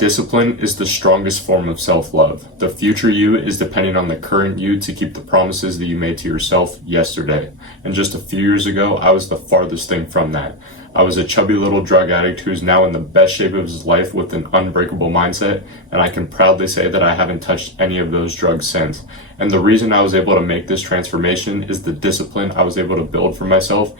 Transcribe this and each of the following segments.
Discipline is the strongest form of self-love. The future you is depending on the current you to keep the promises that you made to yourself yesterday. And just a few years ago, I was the farthest thing from that. I was a chubby little drug addict who's now in the best shape of his life with an unbreakable mindset, and I can proudly say that I haven't touched any of those drugs since. And the reason I was able to make this transformation is the discipline I was able to build for myself,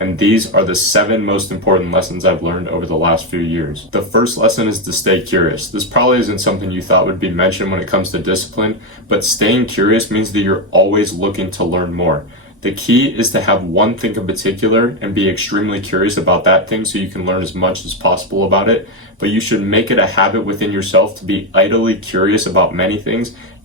and these are the 7 most important lessons I've learned over the last few years. The first lesson is to stay curious. This probably isn't something you thought would be mentioned when it comes to discipline, but staying curious means that you're always looking to learn more. The key is to have one thing in particular and be extremely curious about that thing so you can learn as much as possible about it, but you should make it a habit within yourself to be idly curious about many things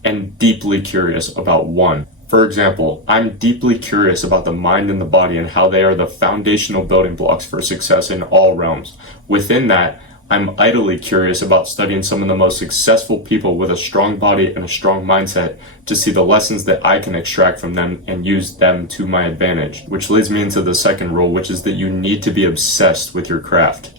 and deeply curious about one. For example, I'm deeply curious about the mind and the body and how they are the foundational building blocks for success in all realms. Within that, I'm idly curious about studying some of the most successful people with a strong body and a strong mindset to see the lessons that I can extract from them and use them to my advantage. Which leads me into the second rule, which is that you need to be obsessed with your craft.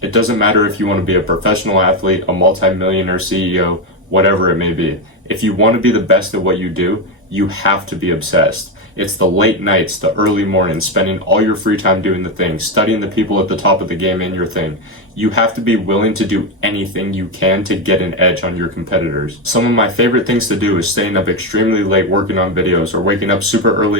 It doesn't matter if you want to be a professional athlete, a multi-millionaire CEO, whatever it may be. If you want to be the best at what you do, you have to be obsessed. It's the late nights, the early mornings, spending all your free time doing the thing, studying the people at the top of the game in your thing. You have to be willing to do anything you can to get an edge on your competitors. Some of my favorite things to do is staying up extremely late working on videos or waking up super early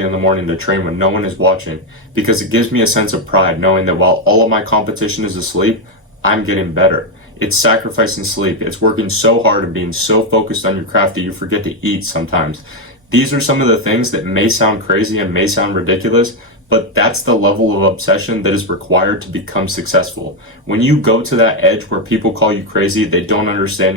in the morning to train when no one is watching, because it gives me a sense of pride knowing that while all of my competition is asleep, I'm getting better. It's sacrificing sleep. It's working so hard and being so focused on your craft that you forget to eat sometimes. These are some of the things that may sound crazy and may sound ridiculous, but that's the level of obsession that is required to become successful. When you go to that edge where people call you crazy, they don't understand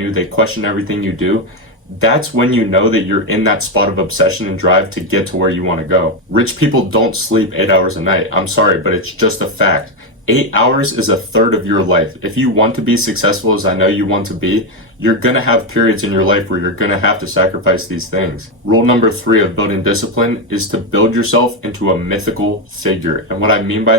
you, they question everything you do, that's when you know that you're in that spot of obsession and drive to get to where you want to go. Rich people don't sleep 8 hours a night. I'm sorry, but it's just a fact. 8 hours is a third of your life. If you want to be successful as I know you want to be, you're going to have periods in your life where you're going to have to sacrifice these things. Rule number 3 of building discipline is to build yourself into a mythical figure. And what I mean by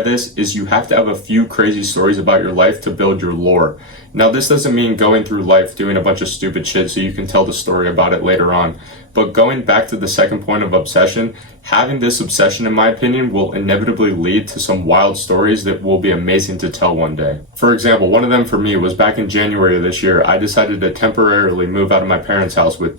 this is you have to have a few crazy stories about your life to build your lore. Now, this doesn't mean going through life doing a bunch of stupid shit so you can tell the story about it later on. But going back to the second point of obsession, having this obsession, in my opinion, will inevitably lead to some wild stories that will be amazing to tell one day. For example, one of them for me was back in January of this year. I decided to temporarily move out of my parents' house with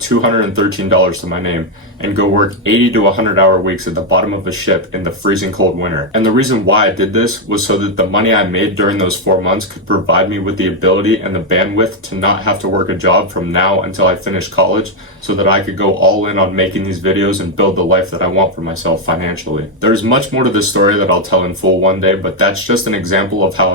$213 to my name and go work 80 to 100 hour weeks at the bottom of a ship in the freezing cold winter. And the reason why I did this was so that the money I made during those 4 months could provide me with the ability and the bandwidth to not have to work a job from now until I finish college, so that I could go all in on making these videos and build the life that I want for myself financially. There's much more to this story that I'll tell in full one day, but that's just an example of how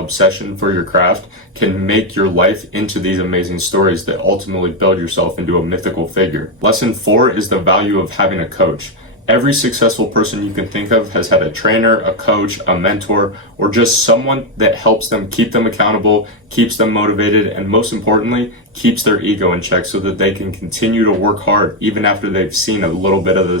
obsession for your craft can make your life into these amazing stories that ultimately build yourself into a mythical figure. Lesson 4 is the value of having a coach. Every successful person you can think of has had a trainer, a coach, a mentor, or just someone that helps them keep them accountable, keeps them motivated, and most importantly, keeps their ego in check so that they can continue to work hard even after they've seen a little bit of the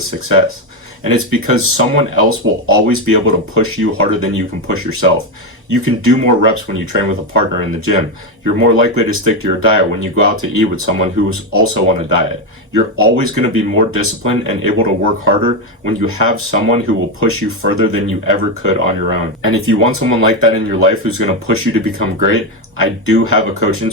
success. And it's because someone else will always be able to push you harder than you can push yourself. You can do more reps when you train with a partner in the gym. You're more likely to stick to your diet when you go out to eat with someone who's also on a diet. You're always going to be more disciplined and able to work harder when you have someone who will push you further than you ever could on your own. And if you want someone like that in your life who's going to push you to become great, I do have a coaching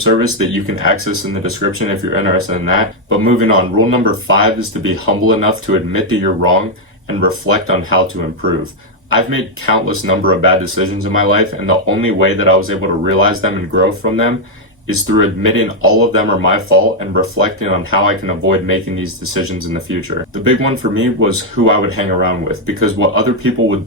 service that you can access in the description if you're interested in that. But moving on, rule number 5 is to be humble enough to admit that you're wrong and reflect on how to improve. I've made countless number of bad decisions in my life, and the only way that I was able to realize them and grow from them is through admitting all of them are my fault and reflecting on how I can avoid making these decisions in the future. The big one for me was who I would hang around with, because what other people would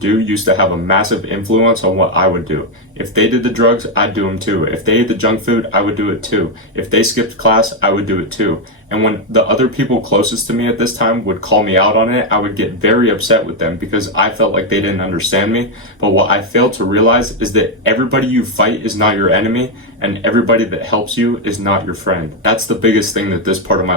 do used to have a massive influence on what I would do. If they did the drugs, I'd do them too. If they ate the junk food, I would do it too. If they skipped class, I would do it too. And when the other people closest to me at this time would call me out on it, I would get very upset with them because I felt like they didn't understand me. But what I failed to realize is that everybody you fight is not your enemy, and everybody that helps you is not your friend. That's the biggest thing that this part of my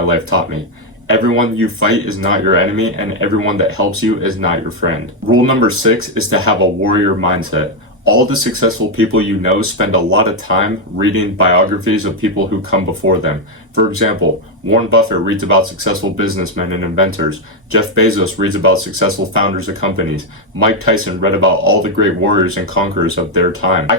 life taught me. Everyone you fight is not your enemy, and everyone that helps you is not your friend. Rule number 6 is to have a warrior mindset. All the successful people you know spend a lot of time reading biographies of people who come before them. For example, Warren Buffett reads about successful businessmen and inventors. Jeff Bezos reads about successful founders of companies. Mike Tyson read about all the great warriors and conquerors of their time. I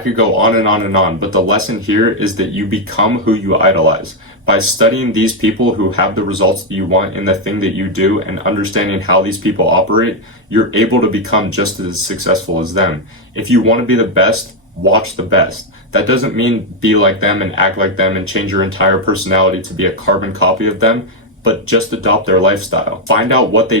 could go on and on and on, but the lesson here is that you become who you idolize. By studying these people who have the results that you want in the thing that you do and understanding how these people operate, you're able to become just as successful as them. If you want to be the best, watch the best. That doesn't mean be like them and act like them and change your entire personality to be a carbon copy of them, but just adopt their lifestyle. Find out what they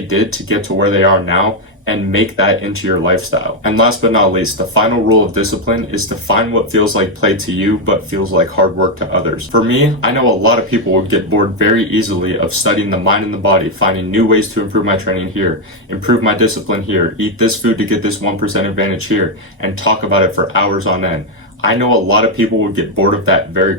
did to get to where they are now and make that into your lifestyle. And last but not least, the final rule of discipline is to find what feels like play to you but feels like hard work to others. For me, I know a lot of people would get bored very easily of studying the mind and the body, finding new ways to improve my training here, improve my discipline here, eat this food to get this 1% advantage here, and talk about it for hours on end. I know a lot of people would get bored of that very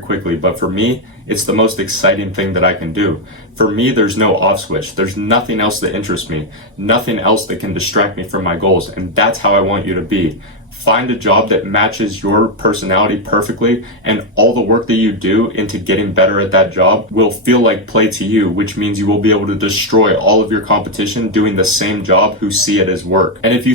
quickly, but for me, it's the most exciting thing that I can do. For me, there's no off switch. There's nothing else that interests me, nothing else that can distract me from my goals, and that's how I want you to be. Find a job that matches your personality perfectly, and all the work that you do into getting better at that job will feel like play to you, which means you will be able to destroy all of your competition doing the same job who see it as work. And if you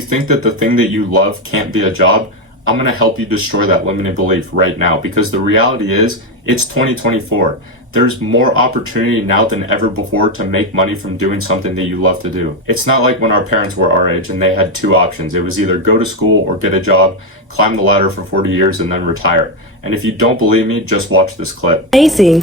think that the thing that you love can't be a job, I'm going to help you destroy that limiting belief right now, because the reality is it's 2024. There's more opportunity now than ever before to make money from doing something that you love to do. It's not like when our parents were our age and they had two options. It was either go to school or get a job, climb the ladder for 40 years and then retire. And if you don't believe me, just watch this clip. Amazing.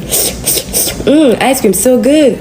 Ice cream so good.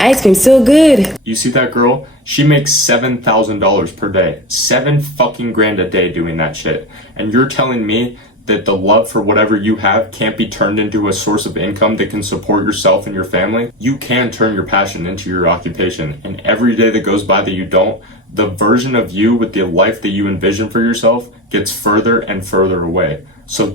Ice cream so good. You see that girl? She makes $7,000 per day. $7,000 a day doing that shit. And you're telling me that the love for whatever you have can't be turned into a source of income that can support yourself and your family? You can turn your passion into your occupation. And every day that goes by that you don't, the version of you with the life that you envision for yourself gets further and further away. So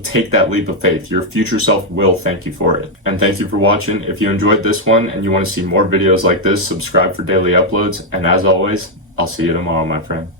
take that leap of faith. Your future self will thank you for it. And thank you for watching. If you enjoyed this one and you want to see more videos like this, subscribe for daily uploads. And as always, I'll see you tomorrow, my friend.